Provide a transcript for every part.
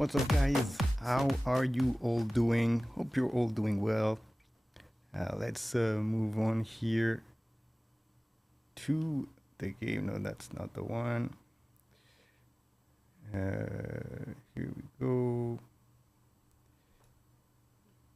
What's up, guys? How are you all doing? Hope you're all doing well. Let's move on here to the game. No, that's not the one. Here we go.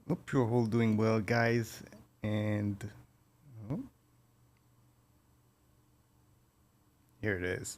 Hope you're all doing well, guys. And oh, here it is.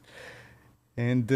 And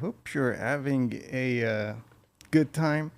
hope you're having a good time.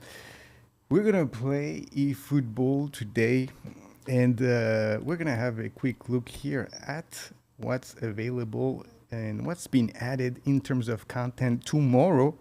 We're gonna play eFootball today, and we're gonna have a quick look here at what's available and what's been added in terms of content. Tomorrow,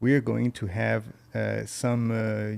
we're going to have some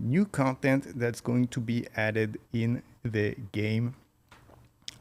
new content that's going to be added in the game.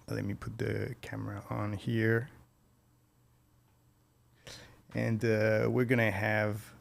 Let me put the camera on here. And we're gonna have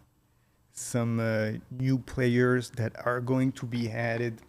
some new players that are going to be added.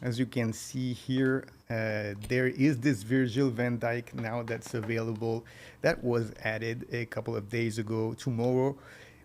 As you can see here, there is this Virgil van Dijk now that's available. That was added a couple of days ago. Tomorrow,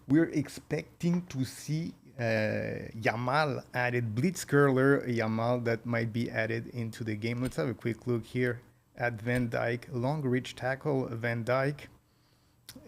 we're expecting to see Yamal added, Blitzcurler Yamal that might be added into the game. Let's have a quick look here at Van Dijk, long reach tackle Van Dijk.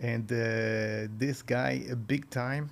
And this guy, a big time,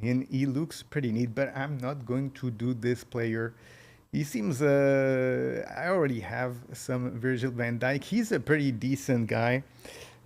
and he looks pretty neat, but I'm not going to do this player. He seems, I already have some Virgil van Dijk. He's a pretty decent guy,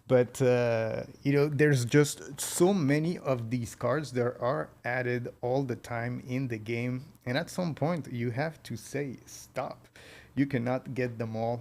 but there's just so many of these cards that are added all the time in the game, and at some point you have to say stop. You cannot get them all,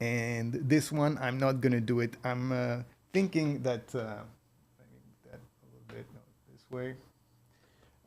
and this one I'm not gonna do it. I'm thinking that let me move that a little bit, no, this way.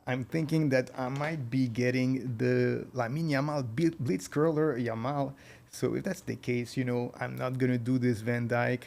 I'm thinking that I might be getting the Lamine Yamal Blitzcurler Yamal. So if that's the case, I'm not gonna do this Van Dijk.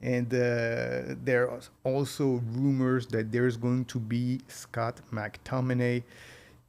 And there are also rumors that there's going to be Scott McTominay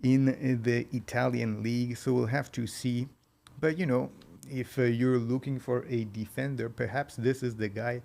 in the Italian league. So we'll have to see. But if you're looking for a defender, perhaps this is the guy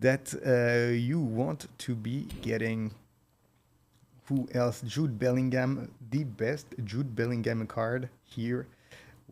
that you want to be getting. Who else? Jude Bellingham, the best Jude Bellingham card here.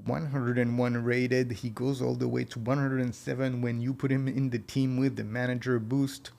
101 rated. He goes all the way to 107 when you put him in the team with the manager boost.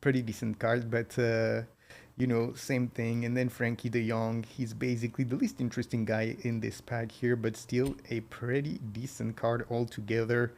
Pretty decent card, but same thing. And then Frankie de Jong, he's basically the least interesting guy in this pack here, but still a pretty decent card altogether.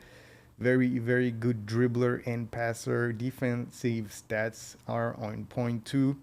Very, very good dribbler and passer. Defensive stats are on point too.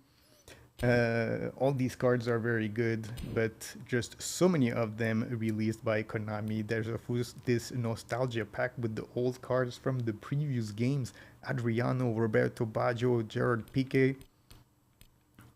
All these cards are very good, but just so many of them released by Konami. There's of course this nostalgia pack with the old cards from the previous games. Adriano, Roberto Baggio, Gerard Piqué.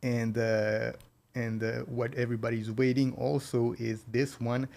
And what everybody's waiting also is this one.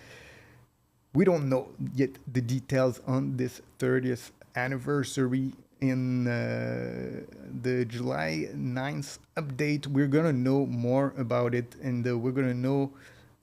We don't know yet the details on this 30th anniversary. In the July 9th update, we're going to know more about it, and we're going to know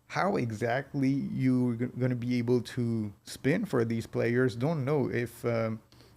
how exactly you're going to be able to spin for these players. Don't know if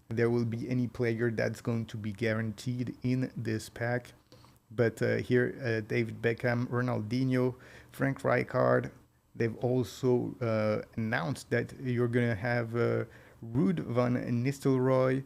there will be any player that's going to be guaranteed in this pack. But here, David Beckham, Ronaldinho, Frank Rijkaard. They've also announced that you're going to have Ruud van Nistelrooy.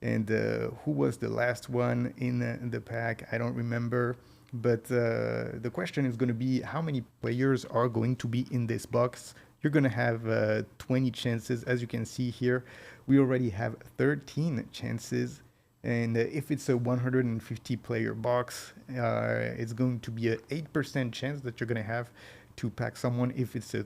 And who was the last one in the pack? I don't remember. But the question is going to be how many players are going to be in this box. You're going to have 20 chances. As you can see here, we already have 13 chances. And if it's a 150 player box, it's going to be an 8% chance that you're going to have to pack someone. If it's a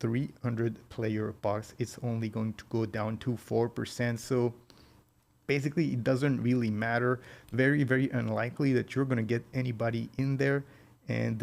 300 player box, it's only going to go down to 4%. So basically, it doesn't really matter. Very, very unlikely that you're going to get anybody in there. And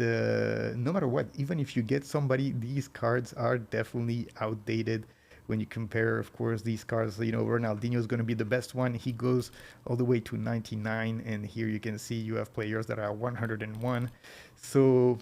no matter what, even if you get somebody, these cards are definitely outdated. When you compare, of course, these cards, Ronaldinho is going to be the best one. He goes all the way to 99. And here you can see you have players that are 101. So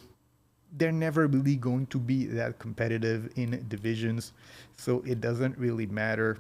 they're never really going to be that competitive in divisions. So it doesn't really matter.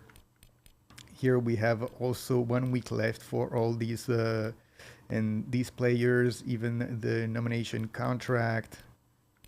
Here we have also 1 week left for all these and these players, even the nomination contract.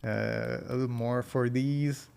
a little more for these,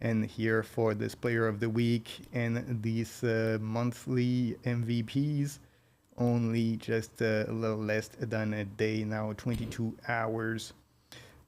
and here for this player of the week and these monthly MVPs, only just a little less than a day now, 22 hours.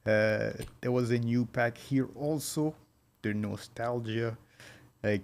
There was a new pack here also, the nostalgia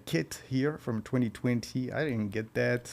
kit here from 2020. I didn't get that.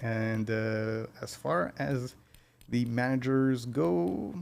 And as far as the managers go,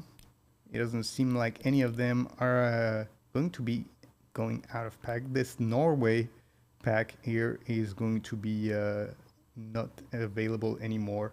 it doesn't seem like any of them are going to be going out of pack. This Norway pack here is going to be not available anymore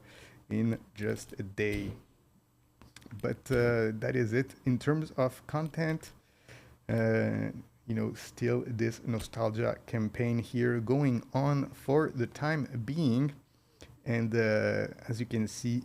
in just a day. But that is it in terms of content. Still this nostalgia campaign here going on for the time being. And as you can see,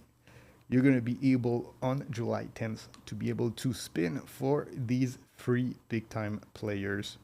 you're going to be able on July 10th to be able to spin for these free big time players.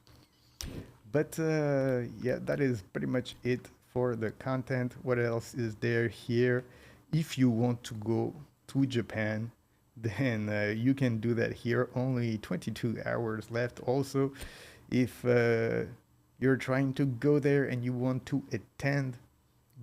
But yeah, that is pretty much it for the content. What else is there here? If you want to go to Japan, then you can do that here. Only 22 hours left. Also, if you're trying to go there and you want to attend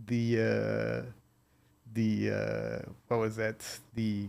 the what was that? The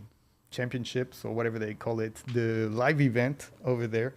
championships or whatever they call it, the live event over there,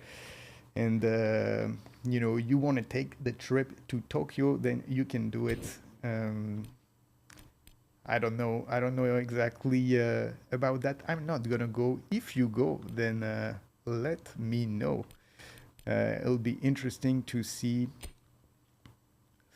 and you want to take the trip to Tokyo, then you can do it. I don't know exactly about that. I'm not gonna go. If you go, then let me know. It'll be interesting to see.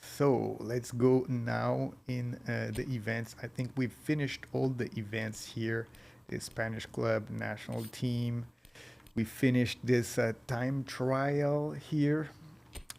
So let's go now in the events. I think we've finished all the events here. The Spanish club national team. We finished this time trial here.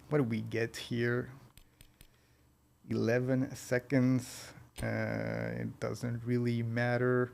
What do we get here? 11 seconds. It doesn't really matter.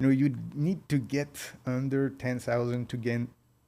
You need to get under 10,000 to get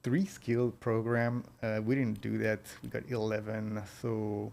3 skill program. We didn't do that. We got 11, so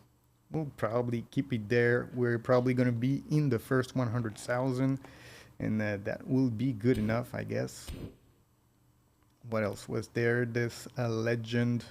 we'll probably keep it there. We're probably going to be in the first 100,000, and that will be good enough, I guess. What else was there? This legend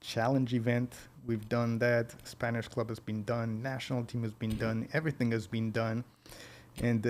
challenge event. We've done that. Spanish club has been done. National team has been done. Everything has been done. And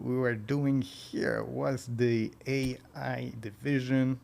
we were doing here was the AI division.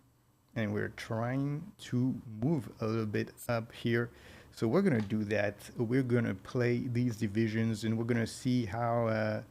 And we're trying to move a little bit up here. So we're going to do that. We're going to play these divisions and we're going to see how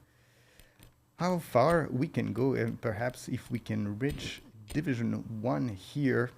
far we can go, and perhaps if we can reach Division 1 here.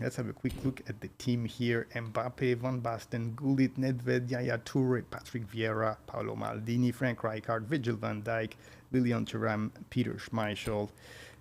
Let's have a quick look at the team here. Mbappe, Van Basten, Gullit, Nedved, Yaya Toure, Patrick Vieira, Paolo Maldini, Frank Rijkaard, Virgil van Dijk, Lilian Thuram, Peter Schmeichel,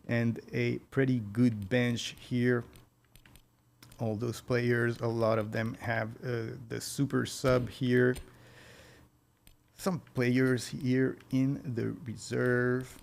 and a pretty good bench here. All those players, a lot of them have the super sub here. Some players here in the reserve,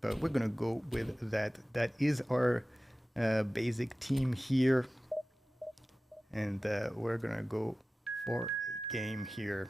but we're gonna go with that. That is our basic team here, and we're gonna go for a game here.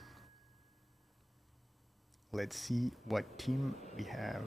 Let's see what team we have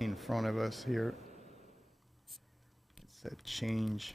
in front of us here. Let's change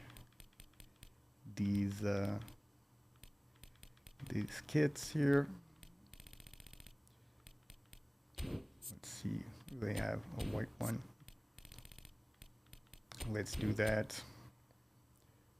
these kits here. Let's see, they have a white one. Let's do that.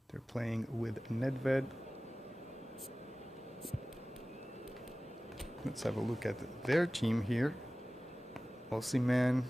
They're playing with Nedved. Let's have a look at their team here. Osimhen.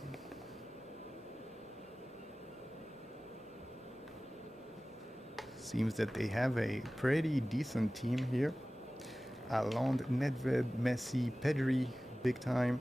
Seems that they have a pretty decent team here. Haaland, Nedved, Messi, Pedri, big time.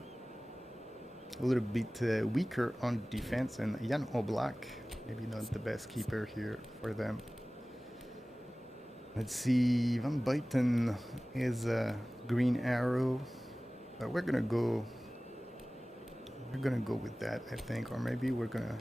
A little bit weaker on defense, and Jan Oblak, maybe not the best keeper here for them. Let's see, Van Buiten is a green arrow, but we're gonna go with that, I think, or maybe we're gonna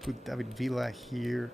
put David Villa here,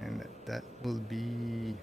and that will be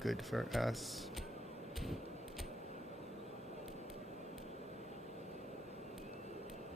good for us.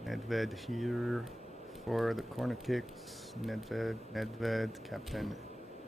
Nedved here, for the corner kicks. Nedved,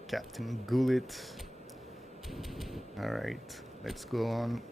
Captain Gullit. All right, let's go on.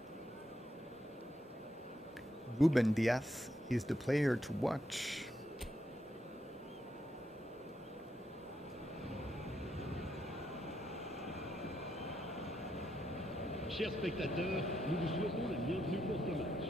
Ruben Diaz is the player to watch. Chers spectateurs, nous vous souhaitons la bienvenue pour ce match.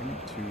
We need to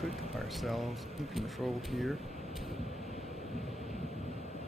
put ourselves in control here.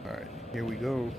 All right, here we go.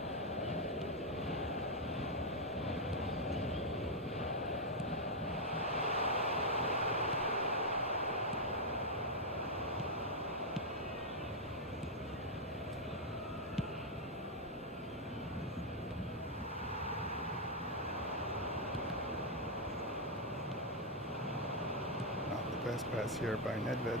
Best pass here by Nedved.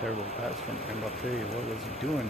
Terrible pass from Mbappe. What was he doing?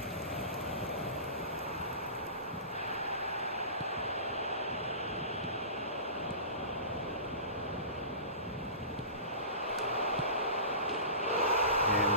And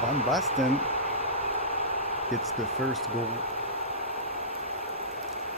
Van Basten gets the first goal.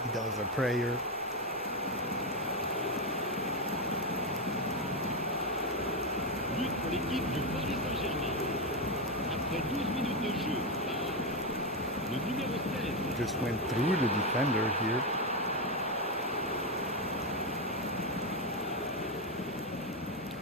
He does a prayer. But pour l'équipe du Paris Saint-Germain. Après 12 minutes de jeu, le numéro 16. Just went through the defender here.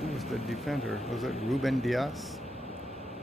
Who was the defender? Was it Ruben Diaz?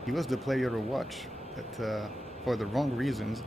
He was the player to watch, but for the wrong reasons.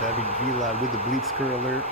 David Villa with the blitz curler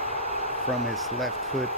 from his left foot.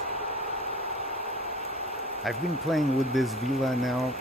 I've been playing with this Villa now,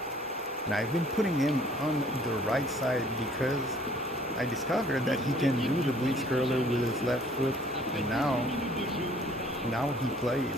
and I've been putting him on the right side because I discovered that he can do the blitz curler with his left foot, and now he plays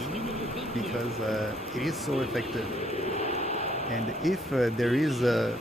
because it is so effective. And if there is a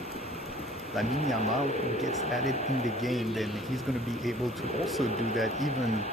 Lamine Yamal gets added in the game, then he's going to be able to also do that even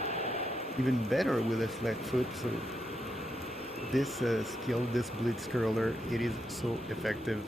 better with his left foot. So this skill, this blitz curler, it is so effective.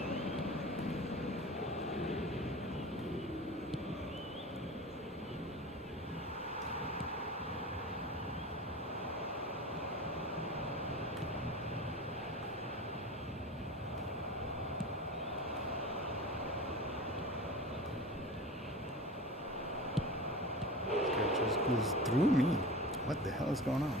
goes through me. What the hell is going on?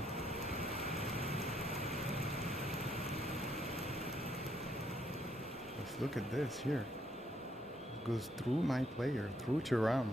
Let's look at this here. It goes through my player, through Thuram.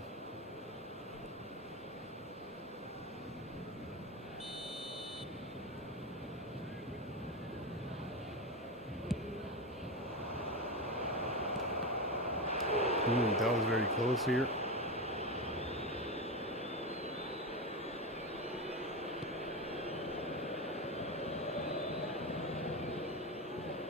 Ooh, that was very close here.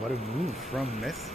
What a move from Messi.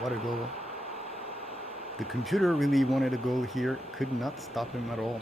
What a goal. The computer really wanted a goal here, could not stop him at all.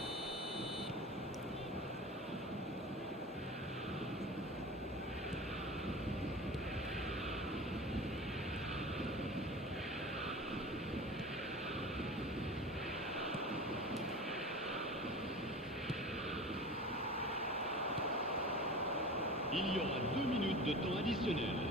Il y aura 2 minutes de temps additionnel.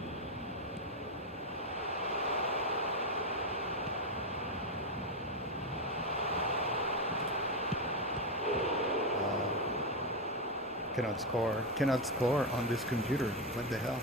Cannot score on this computer. What the hell?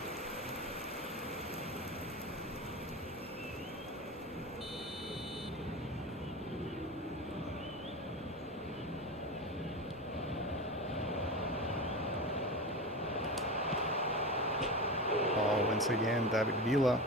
Oh, once again, David Villa.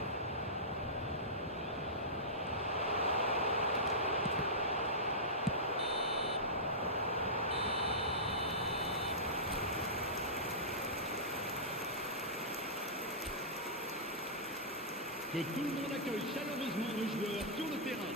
Que tout le monde accueille chaleureusement nos joueurs sur le terrain.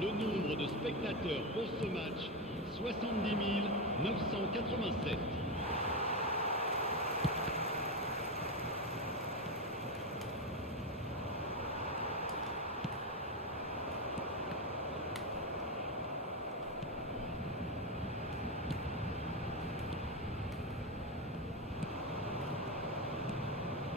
Le nombre de spectateurs pour ce match, 70 987.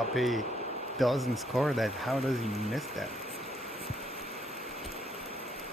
Mbappe doesn't score that, how does he miss that?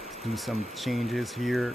Let's do some changes here.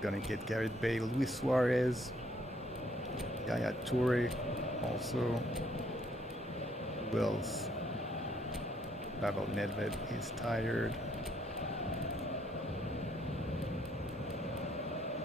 Gonna get Gareth Bale, Luis Suarez, Yaya Toure, also. Who else? Pavel Nedved is tired.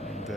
And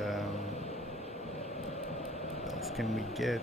what else can we get?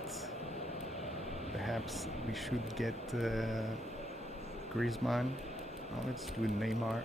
Perhaps we should get Griezmann. Oh, let's do Neymar.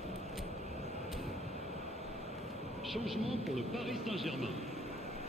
Changement pour le Paris Saint-Germain.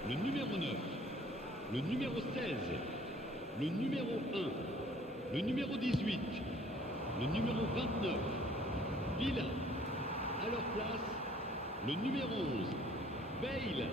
Le numéro 9, le numéro 16, le numéro 1, le numéro 18, le numéro 29, Villa. À leur place, le numéro 11, Bale,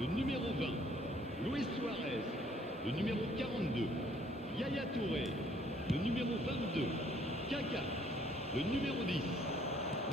le numéro 20, Luis Suarez, le numéro 42, Yaya Touré, le numéro 22, Kaka, le numéro 10,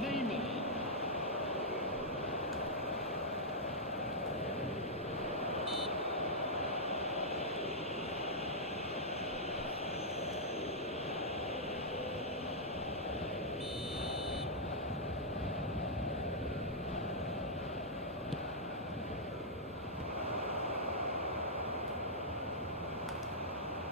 Neymar.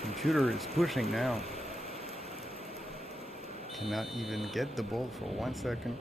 Computer is pushing now. Cannot even get the ball for 1 second.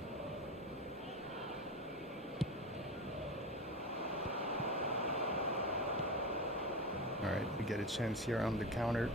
Alright, we get a chance here on the counter.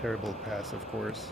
Terrible pass, of course.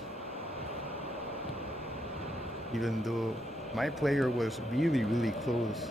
Even though my player was really, really close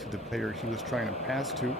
to the player he was trying to pass to.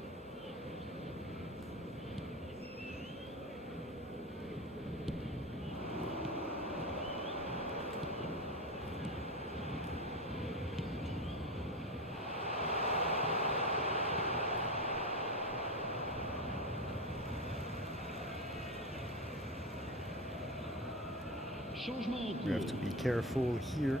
We have to be careful here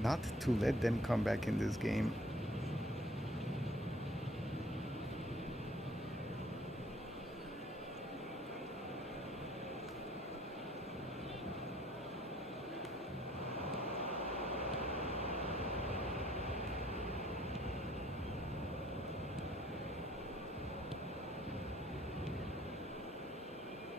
not to let them come back in this game.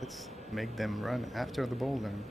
Let's make them run after the ball then.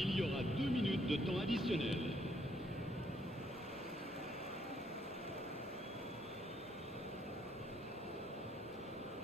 Il y aura 2 minutes de temps additionnel.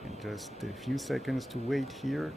And just a few seconds to wait here,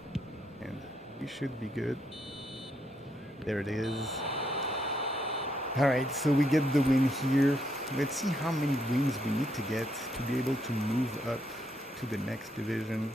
and we should be good. There it is. Alright, so we get the win here. Let's see how many wins we need to get to be able to move up to the next division.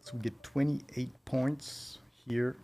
So we get 28 points here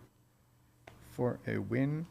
for a win.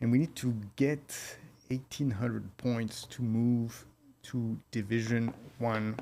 And we need to get 1,800 points to move to Division 1.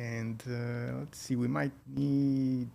And let's see, we might need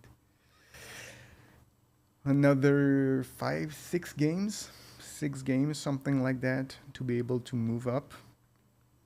another 6 games, 6 games, something like that, to be able to move up.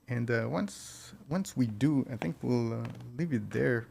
And once we do, I think we'll leave it there.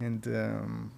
And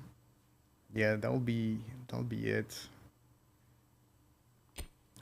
yeah, that'll be it.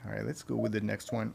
All right, let's go with the next one.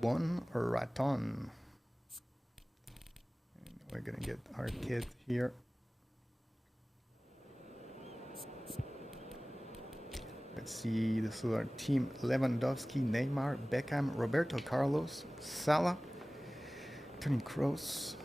One raton. And we're gonna get our kit here. Let's see, this is our team: Lewandowski, Neymar, Beckham, Roberto Carlos, Salah, Toni Kroos.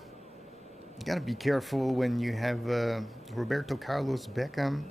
You gotta be careful when you have Roberto Carlos, Beckham,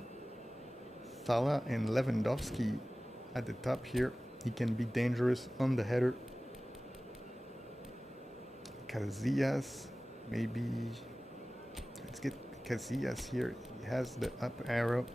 Salah, and Lewandowski at the top here. He can be dangerous on the header. Casillas, maybe. Let's get Casillas here. He has the up arrow.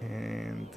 And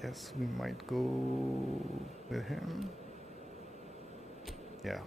guess we might go with him. Yeah,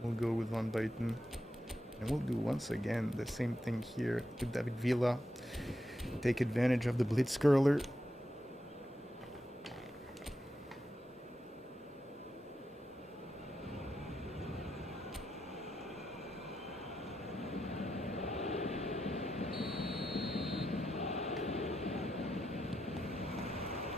we'll go with Van Buiten. And we'll do once again the same thing here with David Villa. Take advantage of the blitz curler.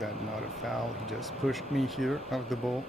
That not a foul? He just pushed me here off the ball.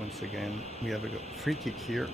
Once again, we have a free kick here.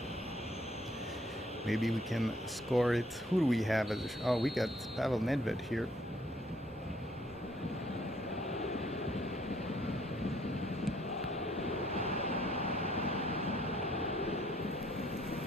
Maybe we can score it. Who do we have as a... Oh, we got Pavel Nedved here.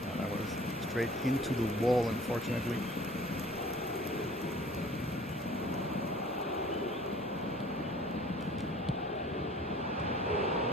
Oh, that was straight into the wall, unfortunately.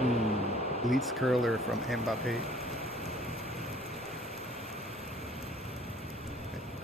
Ooh, blitz curler from Mbappe.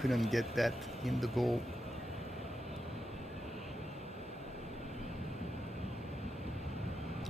Couldn't get that in the goal.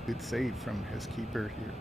Good save from his keeper here.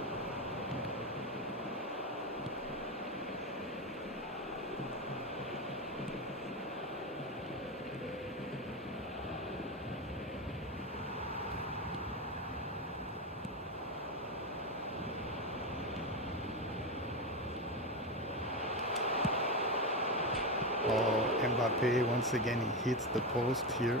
Mbappe, once again, he hits the post here.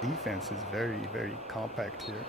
His defense is very, very compact here.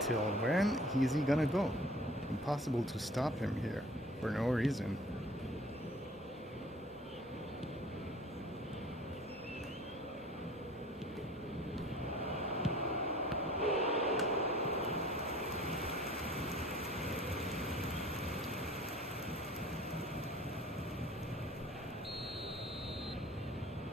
Until when is he gonna go? Impossible to stop him here for no reason.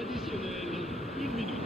Additionnel, 1 minute.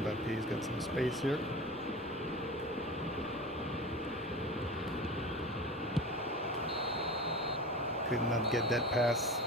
Mbappe's got some space here. Could not get that pass.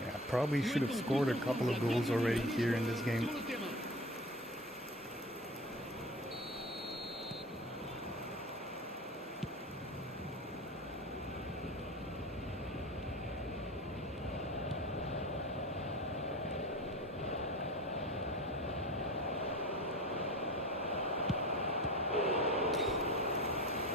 Yeah, probably should have scored a couple of goals already here in this game.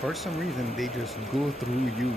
For some reason, they just go through you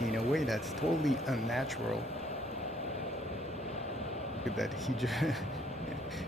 in a way that's totally unnatural. Look at that,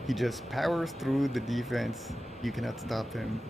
he just powers through the defense. You cannot stop him.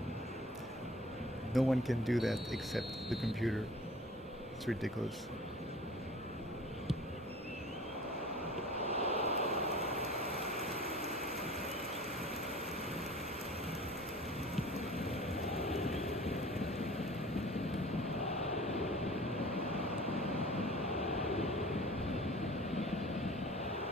No one can do that except the computer. It's ridiculous.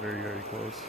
Very, very close.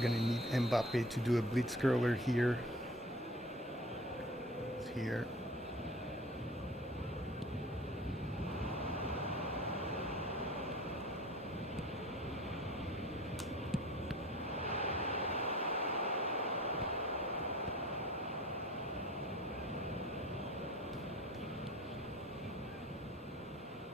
We're gonna need Mbappe to do a blitz curler here. It's here.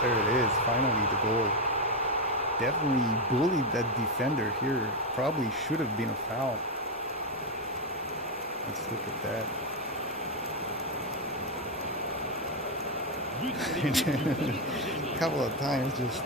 There it is, finally the goal. Definitely bullied that defender here. Probably should have been a foul. Let's look at that. A couple of times just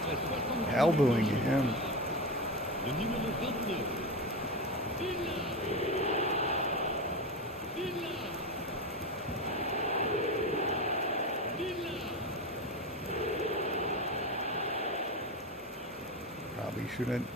elbowing him. Le numéro 29. Villa. Villa. Villa. Probably shouldn't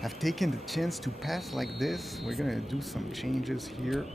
have taken the chance to pass like this. We're gonna do some changes here.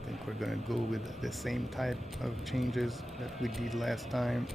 I think we're gonna go with the same type of changes that we did last time.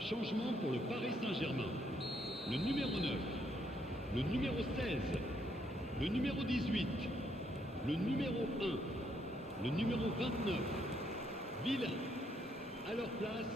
Changement pour le Paris Saint-Germain. Le numéro 9, le numéro 16, le numéro 18, le numéro 1, le numéro 29, Villa. À leur place,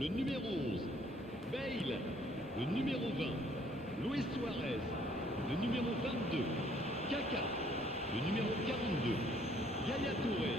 le numéro 11, Bale, le numéro 20, Luis Suarez, le numéro 22, Kaka, le numéro 42, Yaya Touré,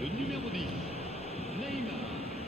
le numéro 10, Neymar.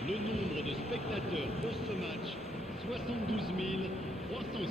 Le nombre de spectateurs pour ce match, 72 306.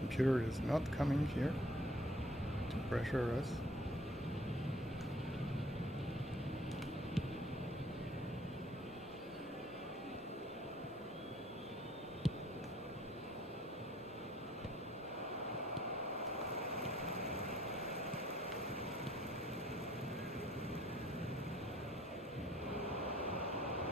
Computer is not coming here to pressure us.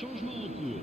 Changement en cours.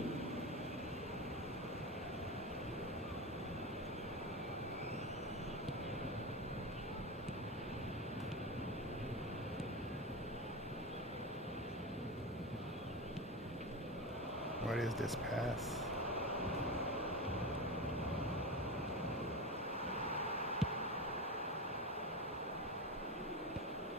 What is this pass?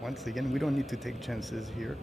Once again, we don't need to take chances here.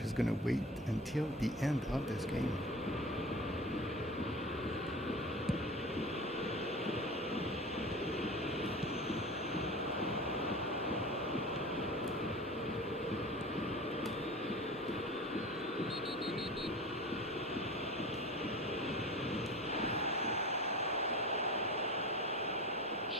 Just gonna wait until the end of this game.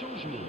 Changement.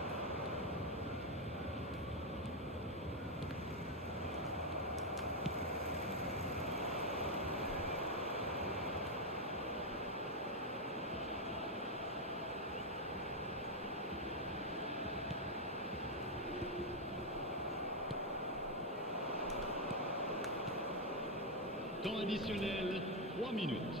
Temps additionnel, 3 minutes.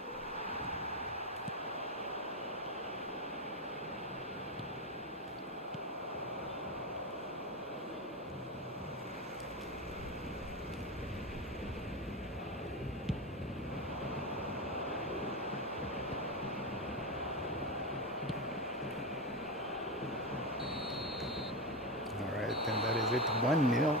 And that is it, 1-0.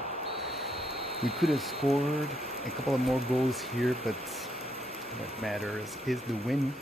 We could have scored a couple of more goals here, but what matters is the win.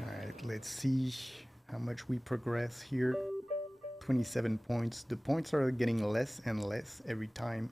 All right, let's see how much we progress here. 27 points. The points are getting less and less every time.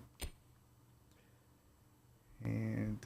And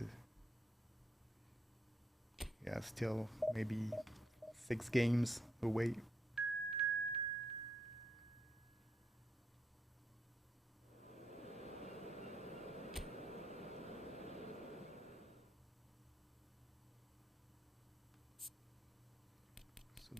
yeah, still maybe 6 games away.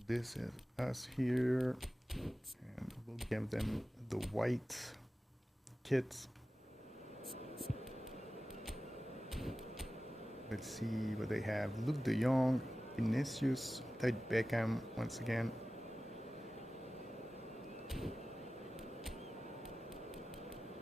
This is us here, and we'll give them the white kits. Let's see what they have. Luke de Jong, Vinicius, David Beckham once again.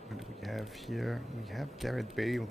What do we have here? We have Gareth Bale.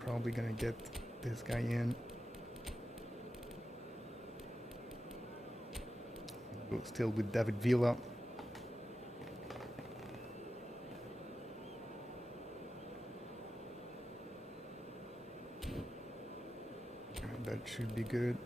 Probably gonna get this guy in. Still with David Villa. That should be good.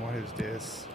What is this?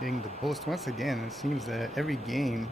Hitting the post once again. It seems that every game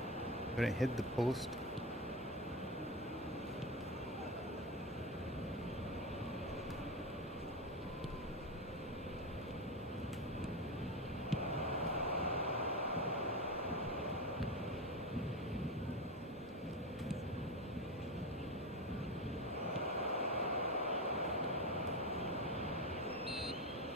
gonna hit the post.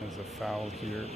There's a foul here.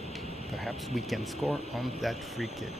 Perhaps we can score on that free kick.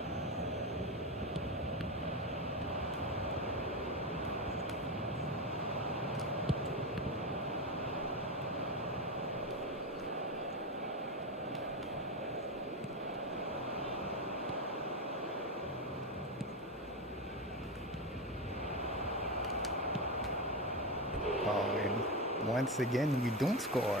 And once again, we don't score.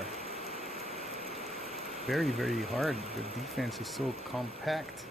Very, very hard. The defense is so compact,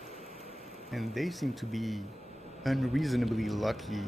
and they seem to be unreasonably lucky.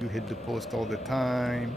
You hit the post all the time.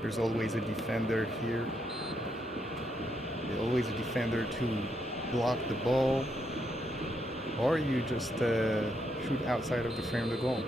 There's always a defender here. There's always a defender to block the ball, or you just shoot outside of the frame of the goal.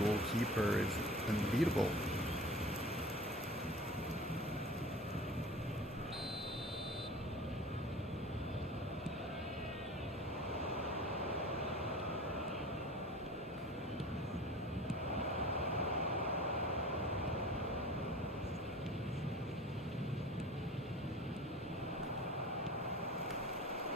Goalkeeper is unbeatable.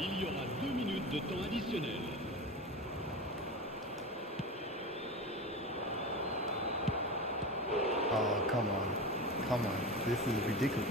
Il y aura 2 minutes de temps additionnel. Oh, come on. Come on. This is ridiculous.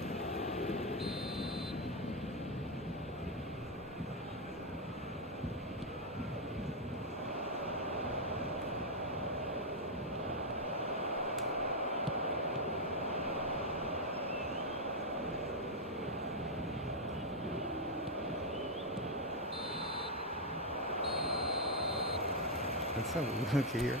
Let's have a look here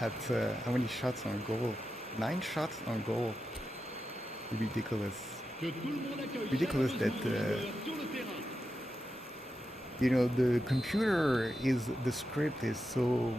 at how many shots on goal. 9 shots on goal. Ridiculous. Ridiculous that you know, the computer is, the script is so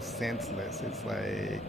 senseless. It's like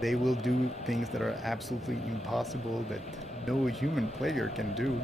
they will do things that are absolutely impossible that no human player can do.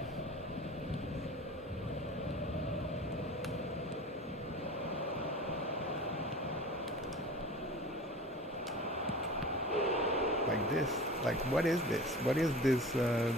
Like, what is this? What is this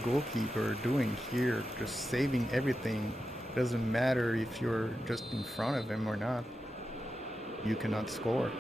goalkeeper doing here? Just saving everything. Doesn't matter if you're just in front of him or not. You cannot score.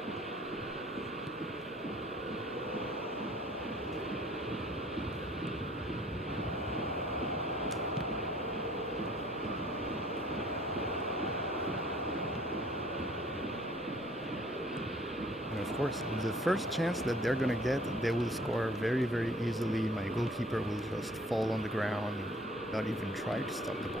Of course, the first chance that they're gonna get, they will score very, very easily. My goalkeeper will just fall on the ground and not even try to stop the ball.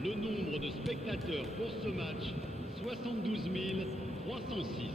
Le nombre de spectateurs pour ce match, 72 306.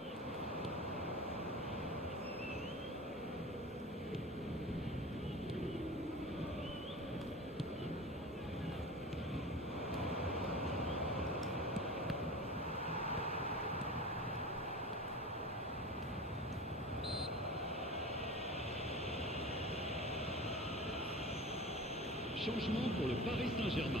Changement pour le Paris Saint-Germain.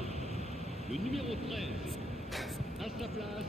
Le numéro 13, à sa place.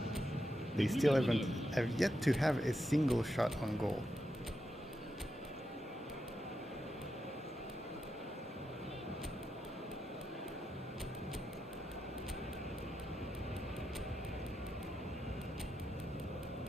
They still have yet to have a single shot on goal.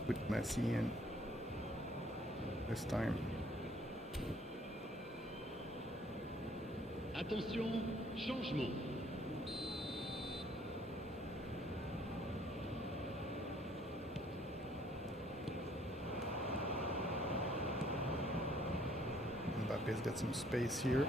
Put Messi in this time. Attention, changement. Mbappe's got some space here.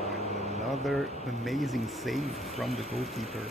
And another amazing save from the goalkeeper.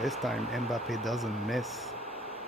This time Mbappe doesn't miss.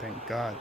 Thank God.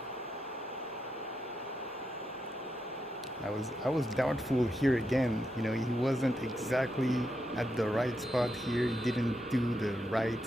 I was doubtful here again. You know, he wasn't exactly at the right spot here. He didn't do the right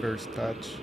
first touch.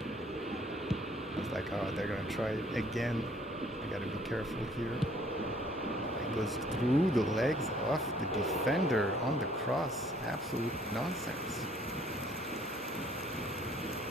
I was like, oh, they're gonna try it again. I gotta be careful here. It goes through the legs of the defender on the cross. Absolute nonsense.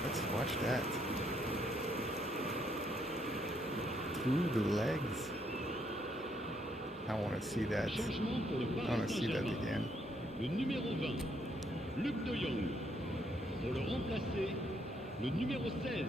Let's watch that. Through the legs. I want to see that. I want to see that again. Le numéro 20, Luc de Jong. Pour le remplacer, le numéro 16.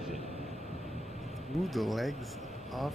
Through the legs of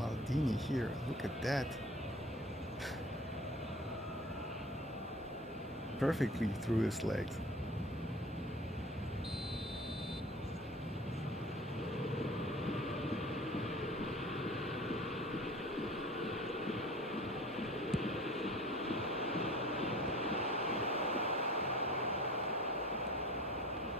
Maldini here. Look at that. Perfectly through his legs.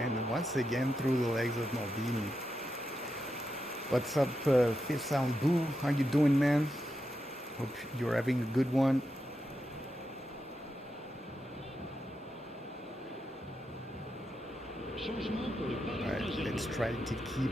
And once again through the legs of Maldini. What's up, Fifth Sound Boo? How you doing, man? Hope you're having a good one. Alright, let's try to keep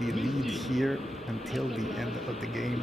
the lead here until the end of the game.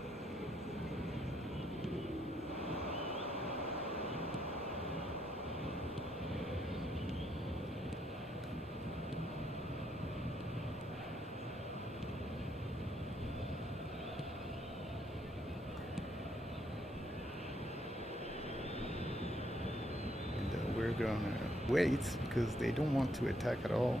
gonna wait because they don't want to attack at all.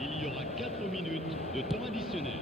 Il y aura 4 minutes de temps additionnel.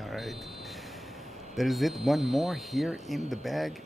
All right, that is it. One more here in the bag.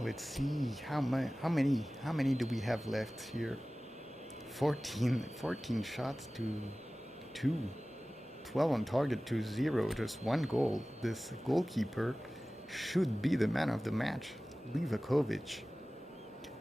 Let's see how many do we have left here? 14 shots to 2, 12 on target to 0, just 1 goal. This goalkeeper should be the man of the match, Livakovic.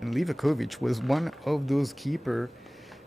And Livakovic was one of those keepers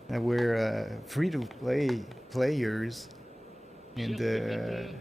that were free-to-play players, and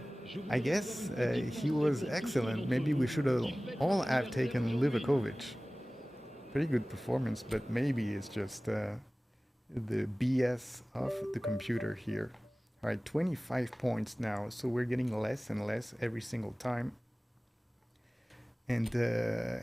I guess he was excellent. Maybe we should have all have taken Livakovic. Pretty good performance, but maybe it's just the BS of the computer here. All right, 25 points now, so we're getting less and less every single time. And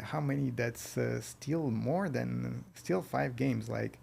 how many? That's still more than 5 games. Like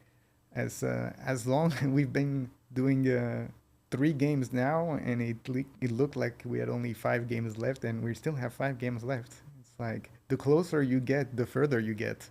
as long we've been doing 3 games now, and it looked like we had only 5 games left, and we still have 5 games left. It's like the closer you get, the further you get.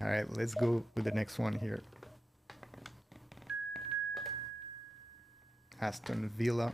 All right, let's go with the next one here. Aston Villa.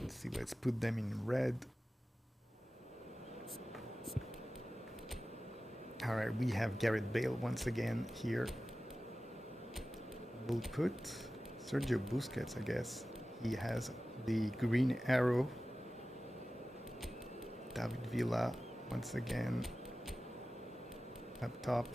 Let's see, let's put them in red. All right, we have Gareth Bale once again here. We'll put Sergio Busquets, I guess. He has the green arrow. David Villa once again up top.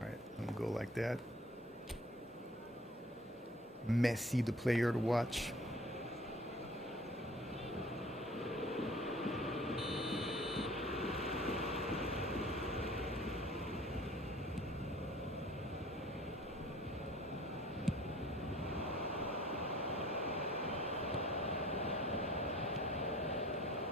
All right, we'll go like that. Messi, the player to watch.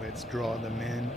Let's draw them in.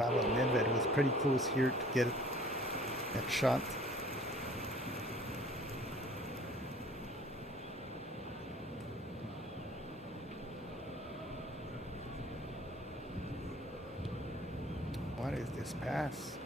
Pavel Nedved was pretty close here to get that shot. What is this pass?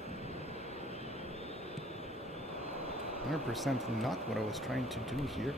100% not what I was trying to do here.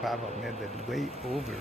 Pavel Nedved way over.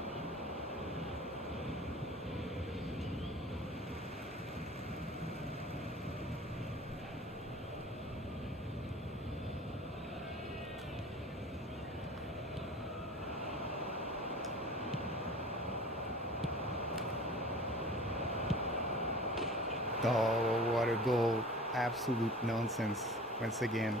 Oh, what a goal. Absolute nonsense once again.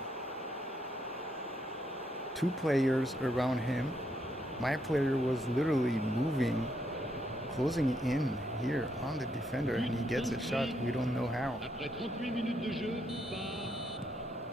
Two players around him. My player was literally moving, closing in here on the defender, and he gets a shot. We don't know how. Après 38 minutes de jeu par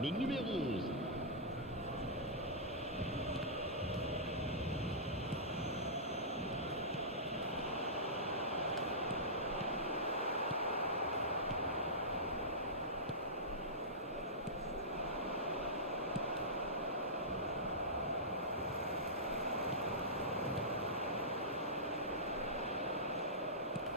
le numéro 11.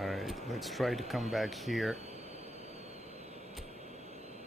All right, let's try to come back here.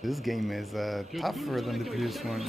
This game is tougher than the previous one.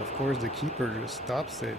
Of course, the keeper just stops it.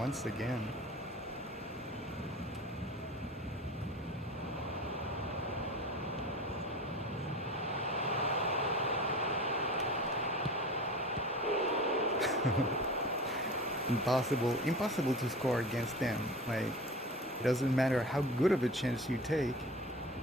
once again. Impossible to score against them. Like, it doesn't matter how good of a chance you take,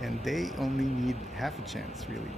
and they only need half a chance, really.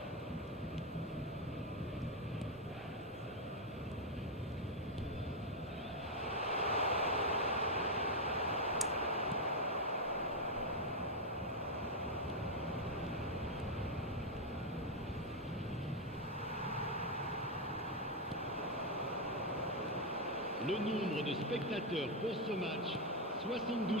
Le nombre de spectateurs pour ce match, 72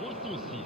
306.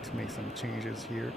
To make some changes here.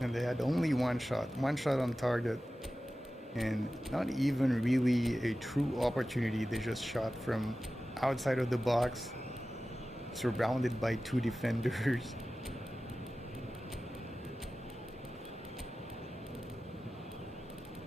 And they had only one shot on target, and not even really a true opportunity. They just shot from outside of the box, surrounded by two defenders.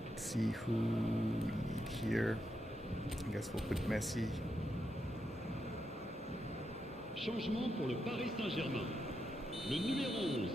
Let's see who we need here. I guess we'll put Messi. Changement pour le Paris Saint-Germain. Le numéro 11,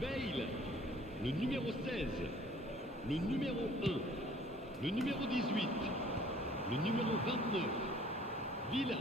Bale. Le numéro 16, le numéro 1, le numéro 18, le numéro 29, Villa.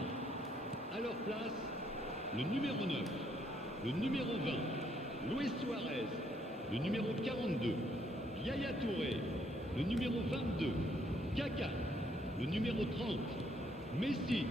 À leur place, le numéro 9, le numéro 20, Luis Suarez, le numéro 42, Yaya Touré, le numéro 22, Kaka, le numéro 30, Messi.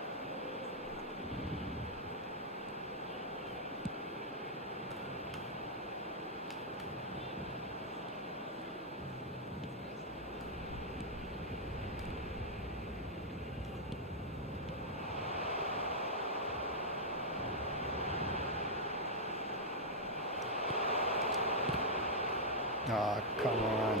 Ah, come on.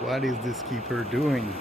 What is this keeper doing?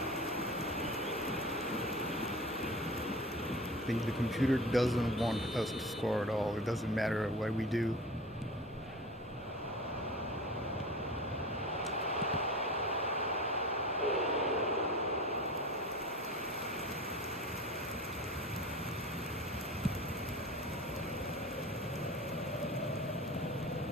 I think the computer doesn't want us to score at all. It doesn't matter what we do.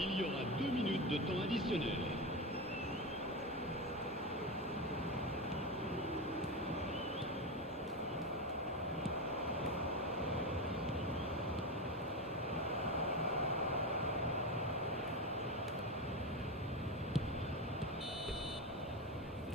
Il y aura 2 minutes de temps additionnel.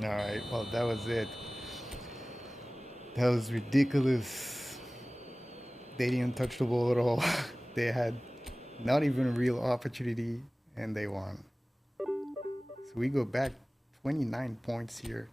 All right, well, that was it. That was ridiculous. They didn't touch the ball at all. They had not even a real opportunity, and they won. So we go back 29 points here.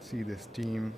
See this team.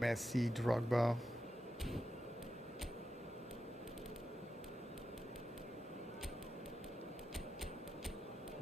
Messi, Drogba.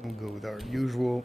We'll go with our usual.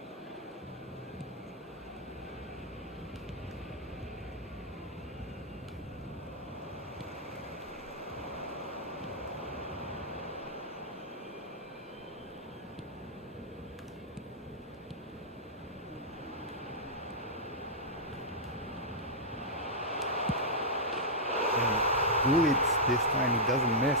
Gullit, this time he doesn't miss.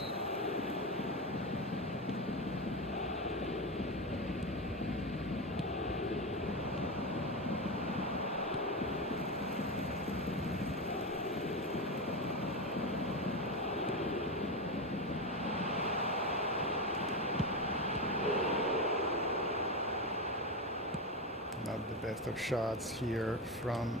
Not the best of shots here from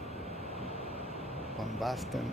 Van Basten.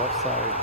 Offside.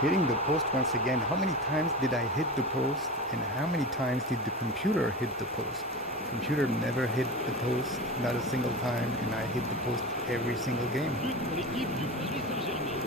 Hitting the post once again. How many times did I hit the post, and how many times did the computer hit the post? The computer never hit the post, not a single time, and I hit the post every single game. But pour l'équipe du Paris Saint-Germain.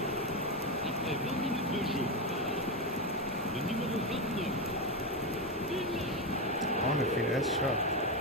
Après 20 minutes de jeu, le numéro 29. On a finesse shot.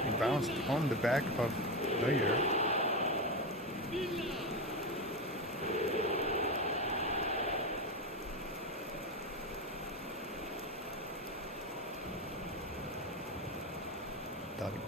It bounced on the back of Neuer.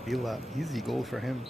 Villa, easy goal for him.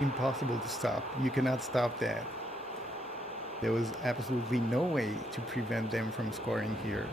Impossible to stop. You cannot stop that. There was absolutely no way to prevent them from scoring here.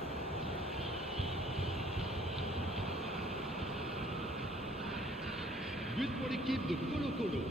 But pour l'équipe de Colo-Colo.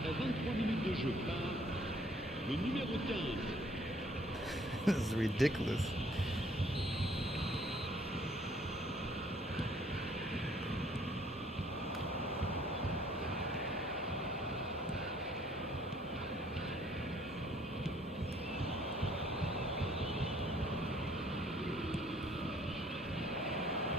Après 23 minutes de jeu par le numéro 15. This is ridiculous.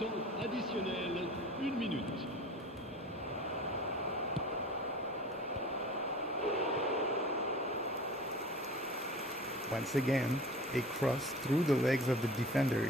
Temps additionnel, 1 minute. Once again, they cross through the legs of the defender.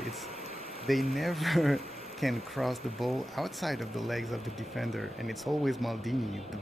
They never can cross the ball outside of the legs of the defender, and it's always Maldini, the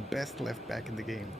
best left back in the game.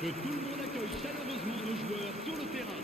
Que tout le monde accueille chaleureusement nos joueurs sur le terrain.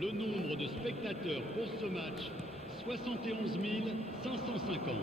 Le nombre de spectateurs pour ce match, 71 550.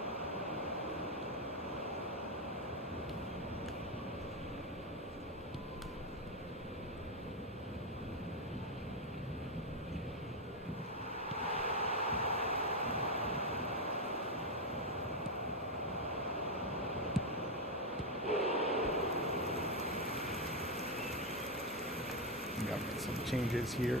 Got some changes here.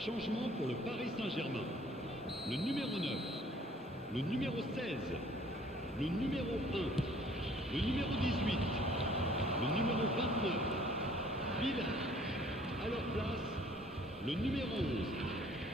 Changement pour le Paris Saint-Germain. Le numéro 9, le numéro 16, le numéro 1, le numéro 18, le numéro 29, Villard. À leur place, le numéro 11,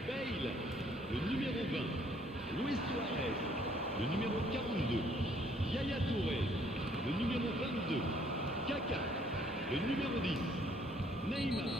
Bale, le numéro 20, Luis Suarez, le numéro 42, Yaya Touré, le numéro 22, Kaka, le numéro 10, Neymar.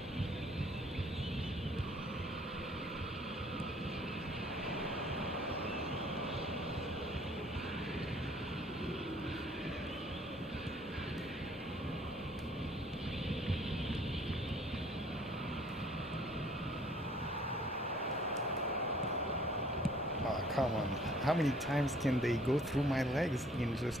Oh, come on. How many times can they go through my legs in just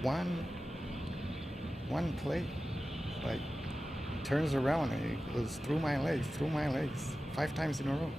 one play? Like, turns around and it goes through my legs, 5 times in a row.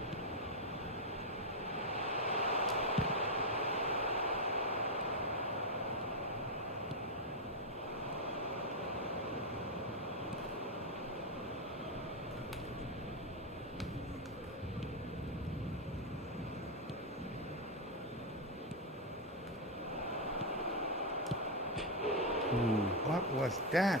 Ooh, what was that?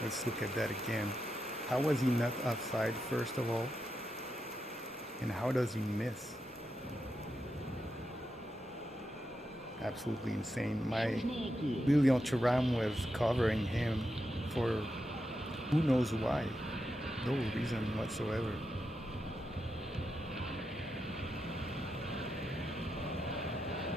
Let's look at that again. How was he not offside, first of all? And how does he miss? Absolutely insane. My William Thuram was covering him for who knows why. No reason whatsoever.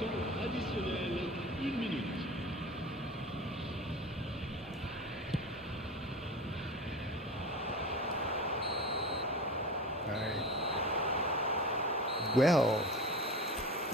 Temps additionnel, 1 minute. All right. Well,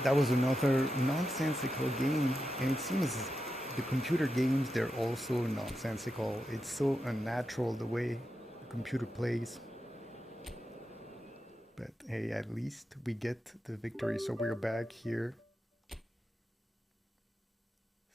that was another nonsensical game, and it seems the computer games, they're also nonsensical. It's so unnatural the way the computer plays. But hey, at least we get the victory. So we're back here,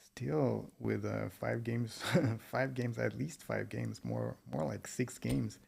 still with 5 games, 5 games, at least 5 games, more like 6 games.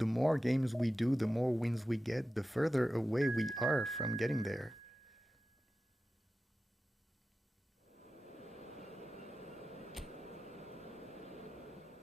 the more games we do, the more wins we get, the further away we are from getting there.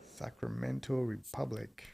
Sacramento Republic.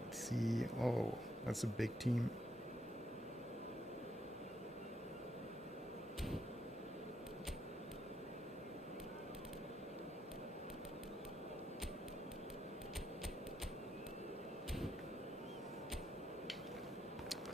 Let's see. Oh, that's a big team.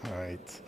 All right.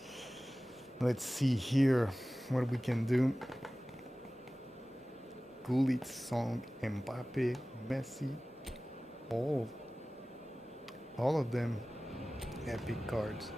Let's see here what we can do. Gullit, Song, Mbappe, Messi, all of them epic cards.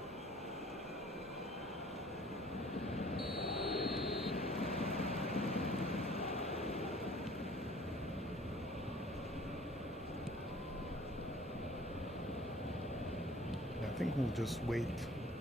I think we'll just wait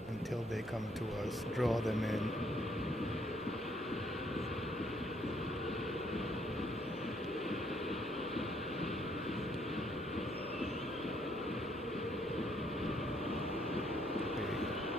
until they come to us, draw them in.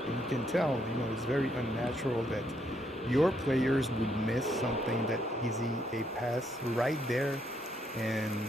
You can tell, it's very unnatural that your players would miss something that easy, a pass right there, and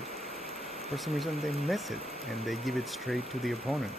for some reason they miss it and they give it straight to the opponent.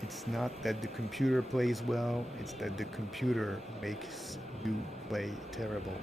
It's not that the computer plays well, it's that the computer makes you play terrible.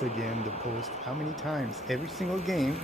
Again, the post. How many times? Every single game,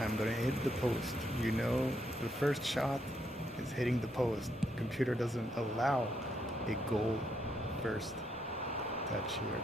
I'm gonna hit the post. The first shot is hitting the post. The computer doesn't allow a goal first touch here.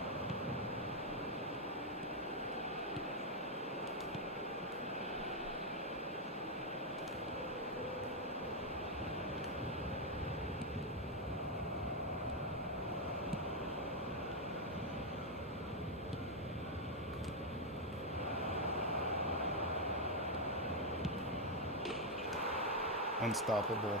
unstoppable,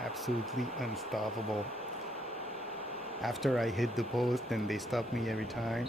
absolutely unstoppable. After I hit the post, and they stop me every time.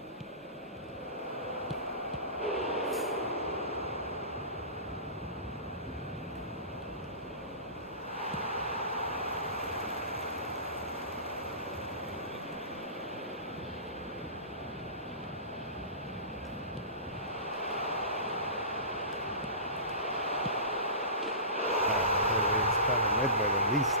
But at least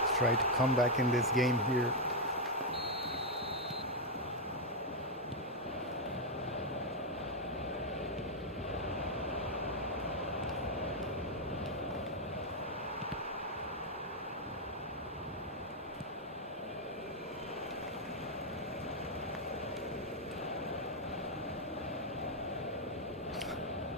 let's try to come back in this game here.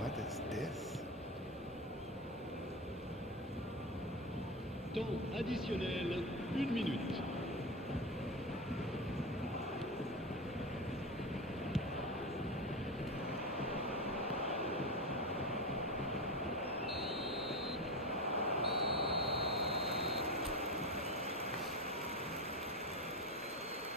What is this? Temps additionnel, 1 minute.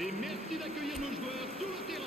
Et merci d'accueillir nos joueurs sur le terrain.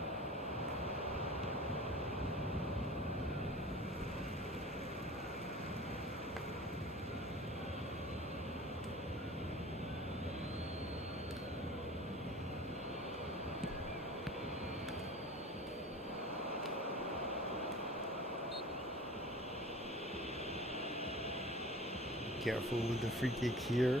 Careful with the free kick here.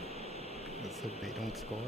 Let's hope they don't score.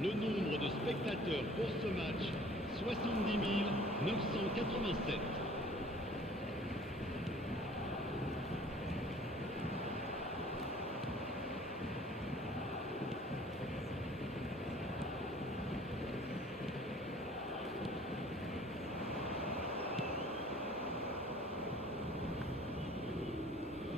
Le nombre de spectateurs pour ce match, 70 987.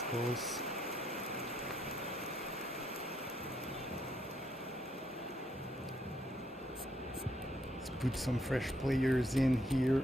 was close. Let's put some fresh players in here.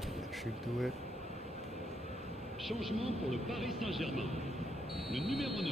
That should do it. Changement pour le Paris Saint-Germain. Le numéro 9,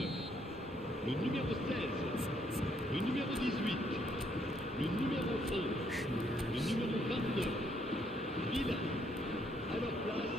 le numéro 16, le numéro 18, le numéro 1, le numéro 29, Villa. À leur place,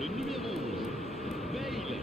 le numéro 11, Bale,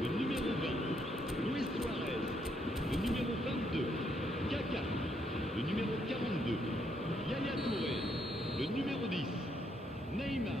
le numéro 20, Luis Suarez, le numéro 22, Kaka, le numéro 42, Yaya Touré, le numéro 10, Neymar.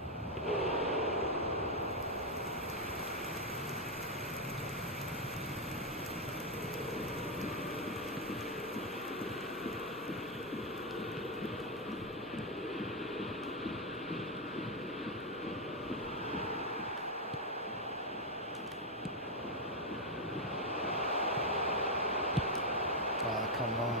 Come on.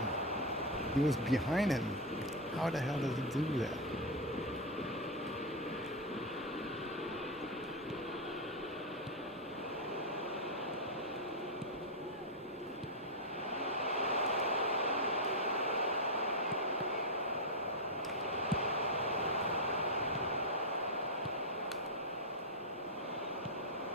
He was behind him. How the hell does he do that?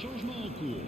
Changement en cours.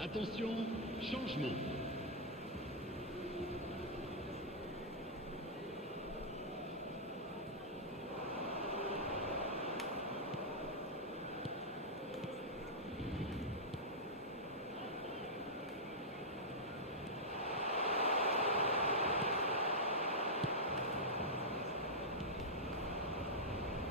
Attention, changement.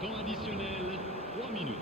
Temps additionnel, 3 minutes.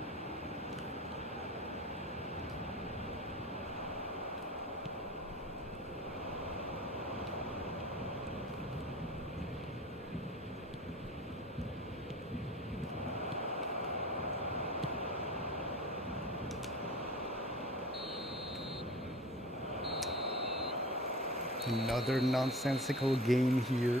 Another nonsensical game here.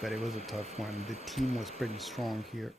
But it was a tough one. The team was pretty strong here.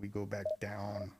We go back down.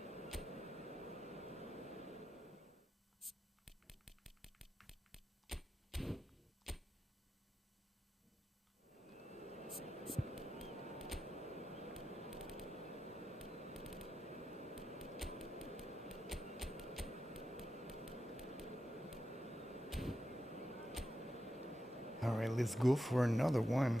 let's go for another one.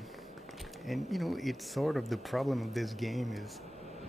And it's sort of the problem of this game is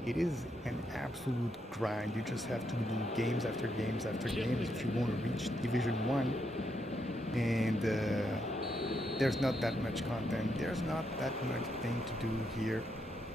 it is an absolute grind. You just have to do games after games after games if you want to reach Division 1. And there's not that much content. There's not that much thing to do here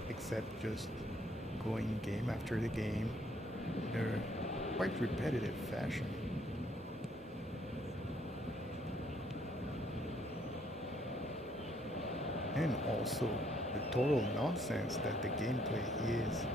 except just going game after the game in a quite repetitive fashion. And also the total nonsense that the gameplay is.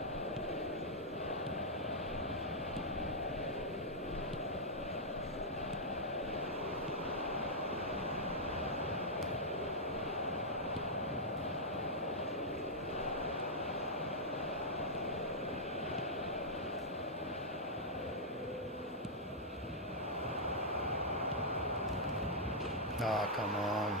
Oh, come on.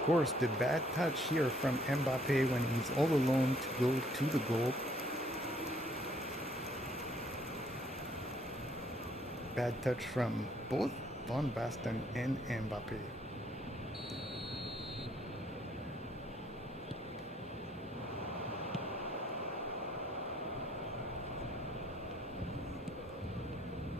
of course, the bad touch here from Mbappe when he's all alone to go to the goal. Bad touch from both Van Basten and Mbappe.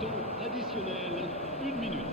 Temps additionnel, 1 minute.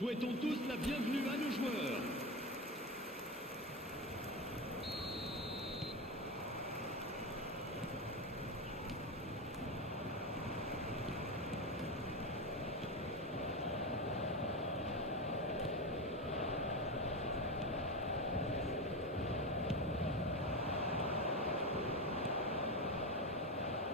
Souhaitons tous la bienvenue à nos joueurs.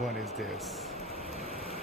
What is this?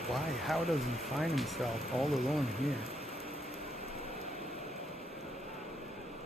Why? How does he find himself all alone here?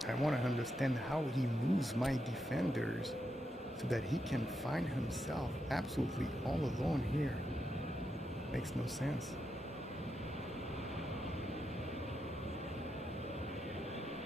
I want to understand how he moves my defenders so that he can find himself absolutely all alone here. Makes no sense.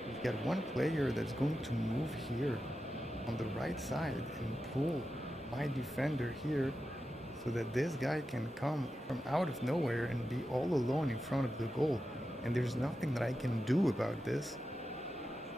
We've got one player that's going to move here on the right side and pull my defender here so that this guy can come from out of nowhere and be all alone in front of the goal. And there's nothing that I can do about this.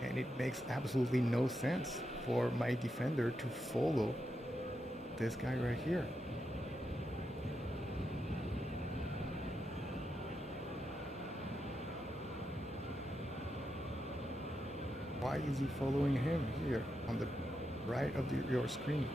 And it makes absolutely no sense for my defender to follow this guy right here. Why is he following him here on the right of your screen?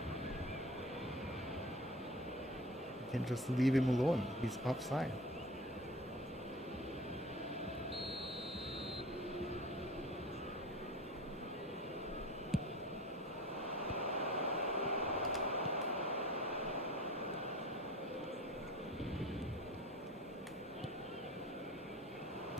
You can just leave him alone. He's offside.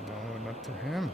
No, not to him.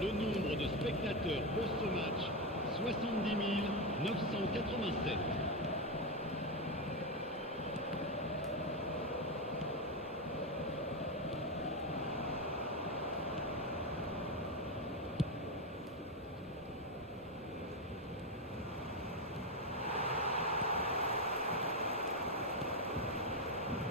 Le nombre de spectateurs pour ce match, 70 987.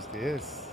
is this?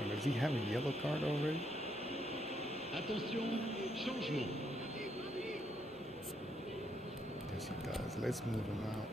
Oh, does he have a yellow card already? Attention, changement. Yes, he does. Let's move him out.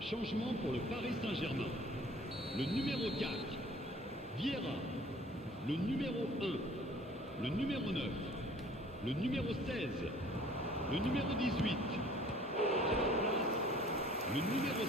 Changement pour le Paris Saint-Germain. Le numéro 4, Vieira. Le numéro 1, le numéro 9, le numéro 16, le numéro 18. Le numéro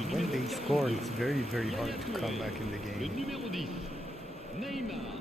5. When they score, it's very, very hard to come back in the Le game. numéro 10, Neymar.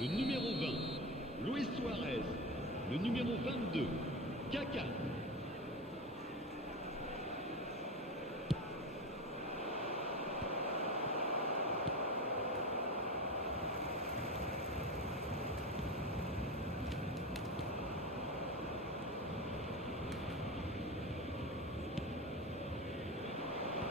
Le numéro 20, Luis Suarez. Le numéro 22, Kaka.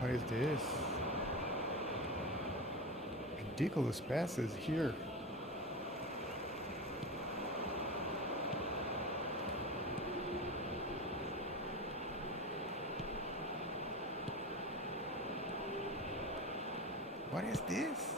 What is this? Ridiculous passes here. What is this?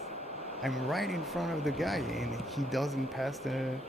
I'm right in front of the guy and he doesn't pass the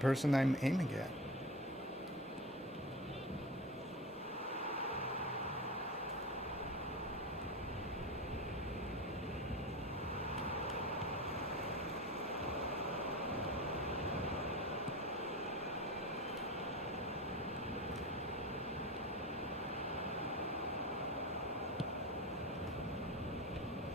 person I'm aiming at.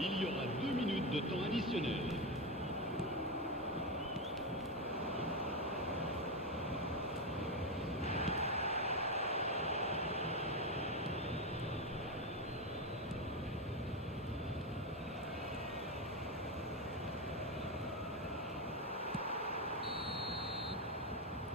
Il y aura 2 minutes de temps additionnel.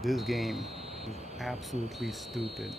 This game is absolutely stupid.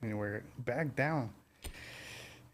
And we're back down.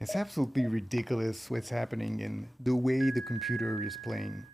It's absolutely ridiculous what's happening and the way the computer is playing.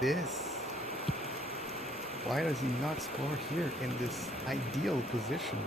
this? Why does he not score here in this ideal position?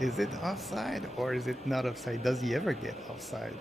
Is it offside or is it not offside? Does he ever get offside?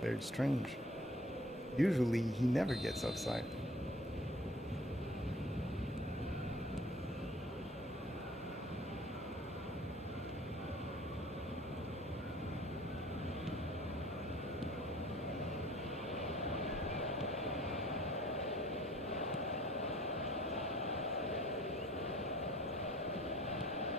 Very strange. Usually he never gets offside.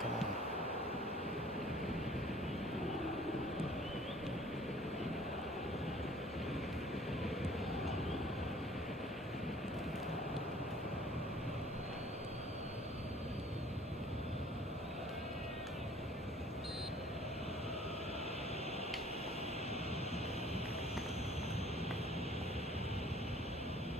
Come on.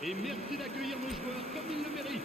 Et merci d'accueillir nos joueurs comme ils le méritent.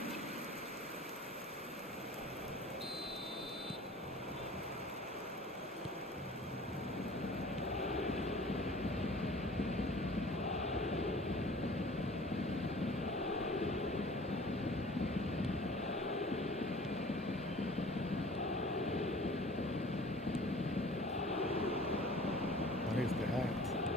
What is that?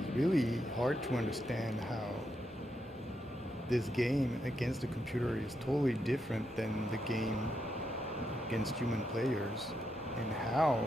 It's really hard to understand how this game against the computer is totally different than the game against human players, and how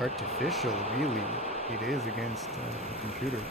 artificial really it is against the computer.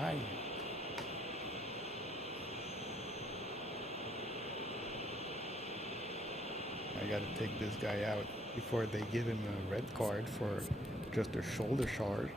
Why? I gotta take this guy out before they give him a red card for just a shoulder charge.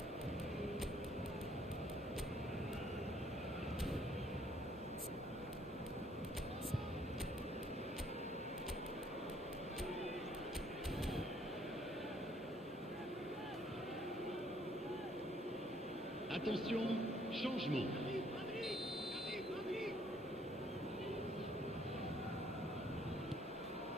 Attention, changement.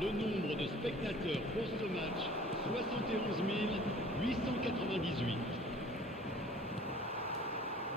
Le nombre de spectateurs pour ce match, 71 898.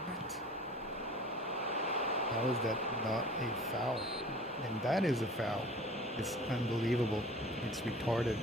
What? How is that not a foul? And that is a foul. It's unbelievable. It's retarded.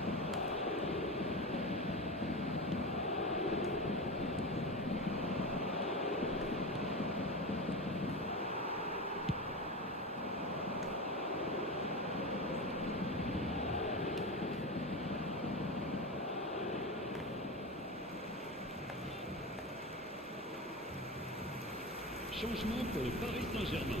Changement pour le Paris Saint-Germain.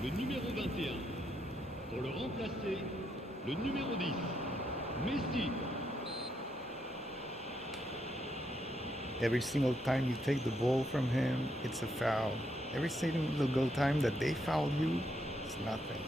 Le numéro 21. Pour le remplacer, le numéro 10. Messi. Every single time you take the ball from him, it's a foul. Every single time that they foul you, it's nothing.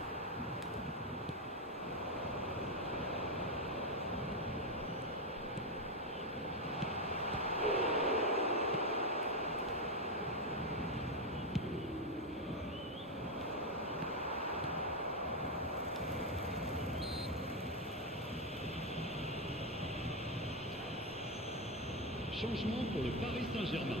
Changement pour le Paris Saint-Germain.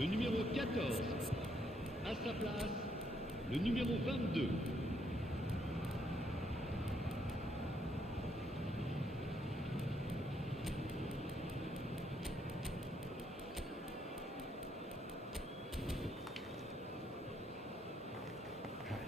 Le numéro 14. À sa place, le numéro 22.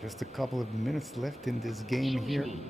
Just a couple of minutes left in this game here. Changement.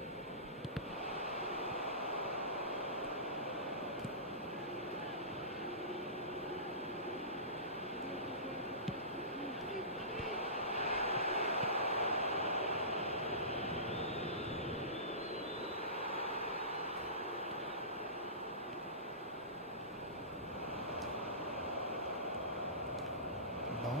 Ball.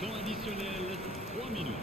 Temps additionnel, 3 minutes.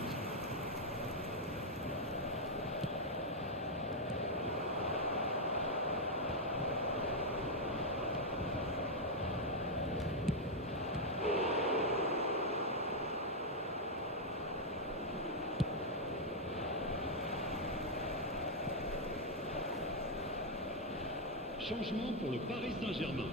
Changement pour le Paris Saint-Germain.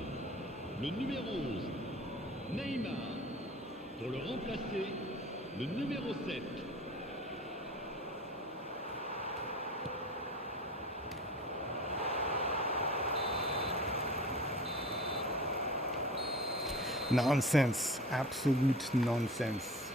Le numéro 11, Neymar. Pour le remplacer, le numéro 7. Nonsense. Absolute nonsense.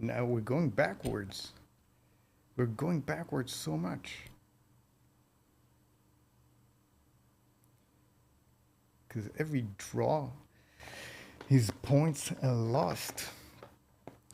Now we're going backwards. We're going backwards so much. Because every draw, his points are lost.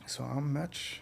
So how much?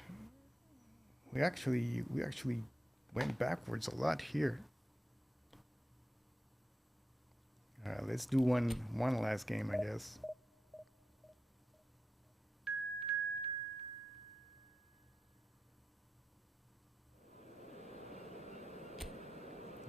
We actually went backwards a lot here. Let's do one last game, I guess.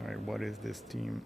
All right, what is this team?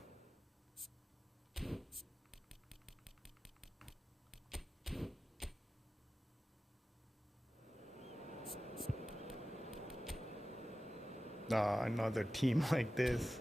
Another team like this.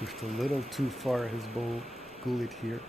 Pushed a little too far his ball, Gullit here.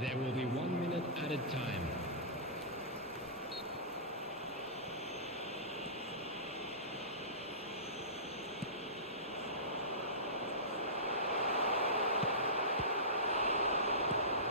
There will be 1 minute added time.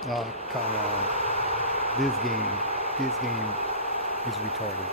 Oh, come on. This game is retarded.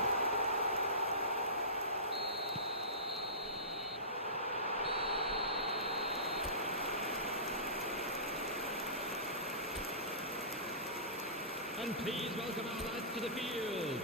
And please welcome our lads to the field.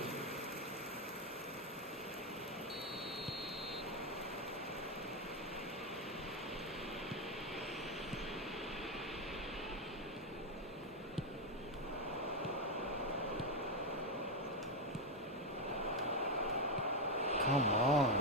Come on.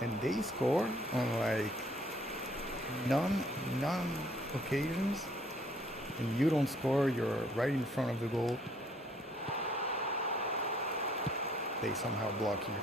And they score on like none occasions, and you don't score, you're right in front of the goal. They somehow block you.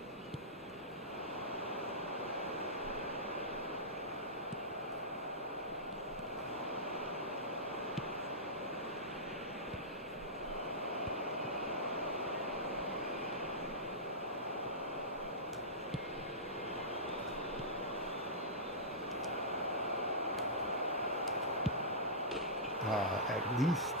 At least.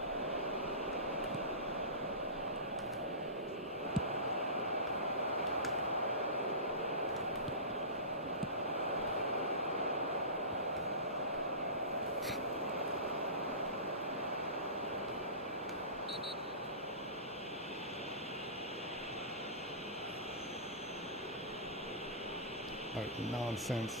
Nonsense.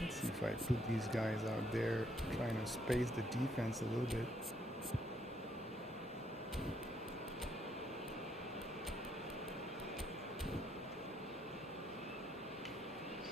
Let's see if I put these guys out there, trying to space the defense a little bit.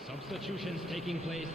Substitutions taking place.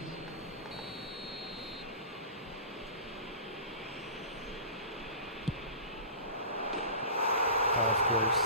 Of course.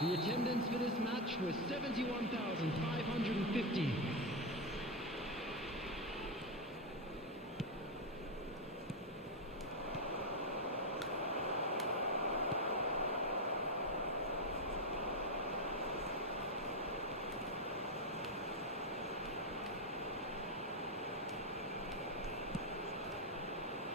The attendance for this match was 71,550.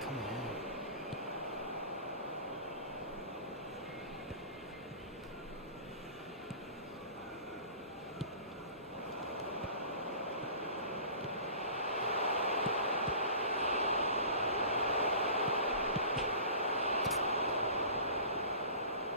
Come on.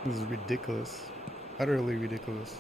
This is ridiculous. Utterly ridiculous.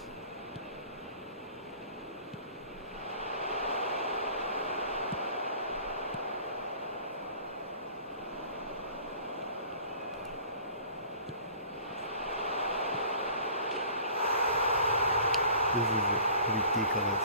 This is ridiculous.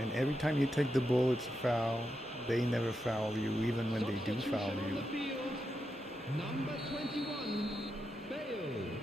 And every time you take the ball, it's a foul. They never foul you, even when they do foul you. Number 21, Bale.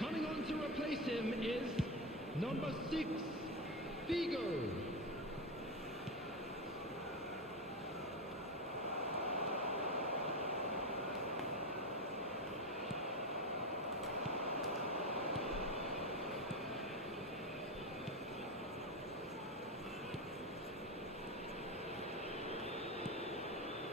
Coming on to replace him is number 6, Figo.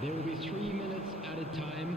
There will be 3 minutes at a time.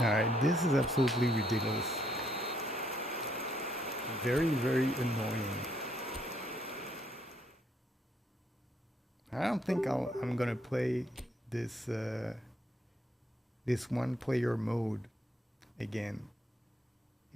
Alright, this is absolutely ridiculous. Very, very annoying. I don't think I'm gonna play this this one-player mode again.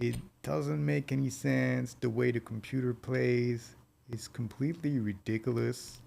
It doesn't make any sense. The way the computer plays is completely ridiculous.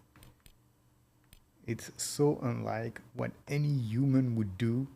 It's so unlike what any human would do.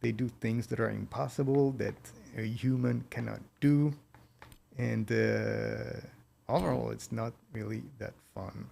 They do things that are impossible, that a human cannot do. And overall, it's not really that fun.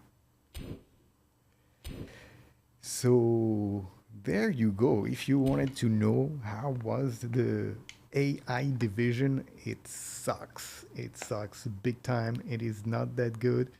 So there you go. If you wanted to know how was the AI division, it sucks. It sucks big time. It is not that good.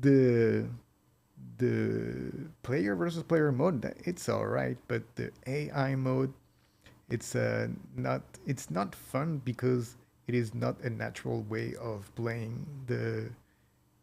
The player versus player mode, it's all right, but the AI mode, it's not fun because it is not a natural way of playing. The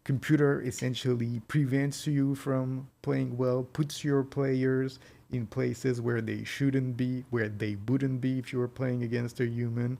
computer essentially prevents you from playing well, puts your players in places where they shouldn't be, where they wouldn't be if you were playing against a human,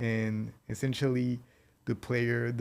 and essentially the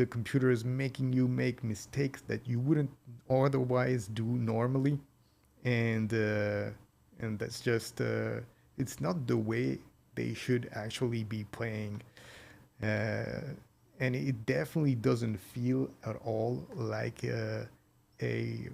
computer is making you make mistakes that you wouldn't otherwise do normally, and that's just it's not the way they should actually be playing. And it definitely doesn't feel at all like a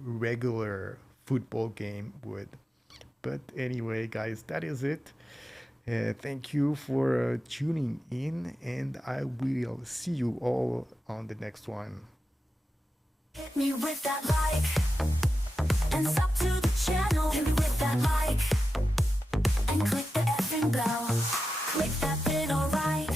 regular football game would. But anyway, guys, that is it. Thank you for tuning in, and I will see you all on the next one. Hit me with that like, and sub to the channel. Hit me with that like, and click the effing bell. Click that bit, alright.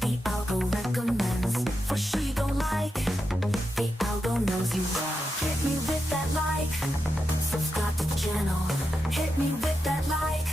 The algo recommends, for sure you gon' like. The algo knows you well. Hit me with that like, subscribe to the channel. Hit me with that like,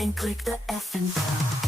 and click the effing bell.